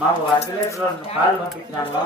మా వర్గలేరు పాలు పంపించినాము,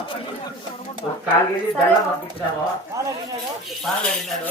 ఒక 1/4 కేజీ బెల్లం పంపించినాము, పాలు అడిగినాడు.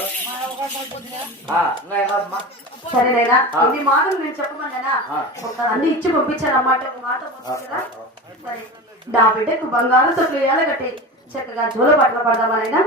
సరేనైనా ఇన్ని మాటలు నేను చెప్పమన్నా అన్ని ఇచ్చి పంపించాను అన్నమాట. ఒక మాట కదా సరే, నా బిడ్డకు బంగారు తొట్లు వేయాలి కట్టి చక్కగా జోల పట్ల పడదామనైనా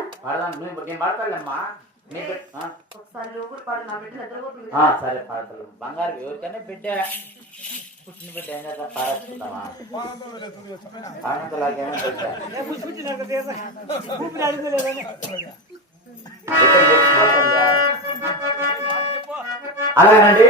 ఒకసారి నువ్వు కూడా పాడు, నా బిడ్డ నిద్రపోతుంది. సరే పాడతాను. బంగారు ఎవరికైనా బిడ్డ పుట్టిన బిడ్డ ఏం చేద్దాం పారేసుకుంటామా? ఆనందలాగేనా అలాగేనండి.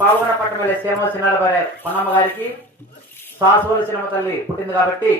పావుగన పట్టణ సేమ సినాల భార్య పొన్నమ్మ గారికి సాసువల చిన్నమ్మ తల్లి పుట్టింది కాబట్టి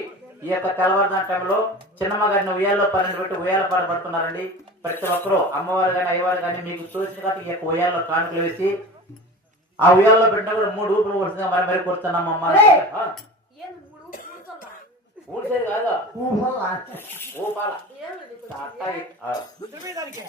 ఈ యొక్క తెల్లవారుజాము టైంలో చిన్నమ్మ గారిని ఉయ్యాల్లో 12 పెట్టి ఉయ్యాల పాట పడుతున్నారండి. ప్రతి ఒక్కరూ అమ్మవారు కానీ అయ్యవారు కానీ మీకు చూసిన కాబట్టి ఈ యొక్క ఉయ్యాల్లో కానుకలు వేసి ఆ ఉయ్యాల్లో పెట్టిన కూడా 3 ఊపులు వరుసగా మరి కూర్చున్నాం. అమ్మ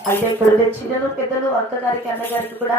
అయితే ఇక్కడ చిన్నలు పెద్దలు అక్కగారికి అన్నగారికి కూడా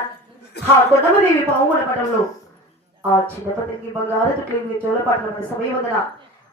ఆ కొండమదేవి పావుగన పట్టణంలో ఆ చిన్నపతికి బంగారు తుట్లు చోళ పట్టణం సమయం వందన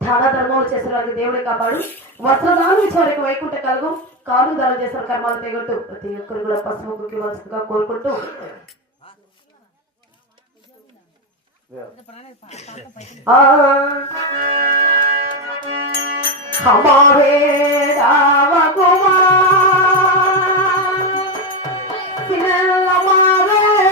దాన ధర్మాలు చేసిన వారికి దేవుడే కాపాడు, వస్త్రదానం ఇచ్చే వారికి వైకుంఠ కలుగు, కాలు దానం చేసిన కర్మాలు తెగొట్టు ప్రతి ఒక్కరు కూడా పసుపుకి వలసగా కోరుకుంటూ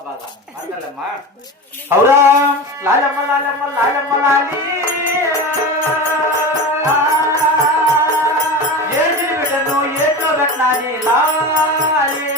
బాగా మాట్లాడలేమ్మా. అవురా లాలమ్మ లాలమ్మ లాలమ్మ లాలి ఏది బిడ్డను ఏట్లో పెట్టాలి లాలి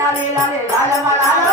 లాలి లాలి లాలమ్మ లాల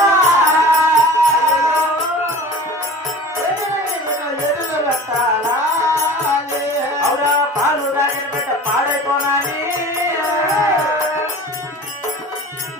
అవురా పాలు రాగిన బిడ్డ పాడైపోనాలి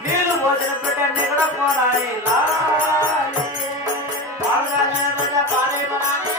నీళ్ళు పోసిన బిడ్డ నిగడ పోనాలి లాలి పాలు రాగిన బిడ్డ పాడైపోనాలి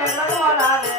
నిగడ పోనాలి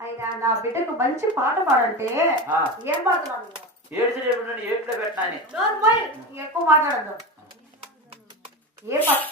అయినా నా బిడ్డకు మంచి పాట పాడంటే ఏం పాడుతున్నావు నువ్వు? ఏడ్చి రేపు ఏట్లో పెట్టాని నోర్మోయ్, ఎక్కువ మాట్లాడద్దు. ఏ పాట?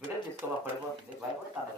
బిడ్డ తీసుకోవా పడిపోతుంది భయపడతాను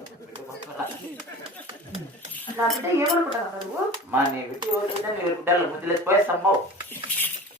నా బిడ్డ ఏమనుకుంటావు నువ్వు? మా నీ బిడ్డ ఎవరు బిడ్డ నీ బిడ్డలు ముద్దులేసి పోయేస్తామ్మో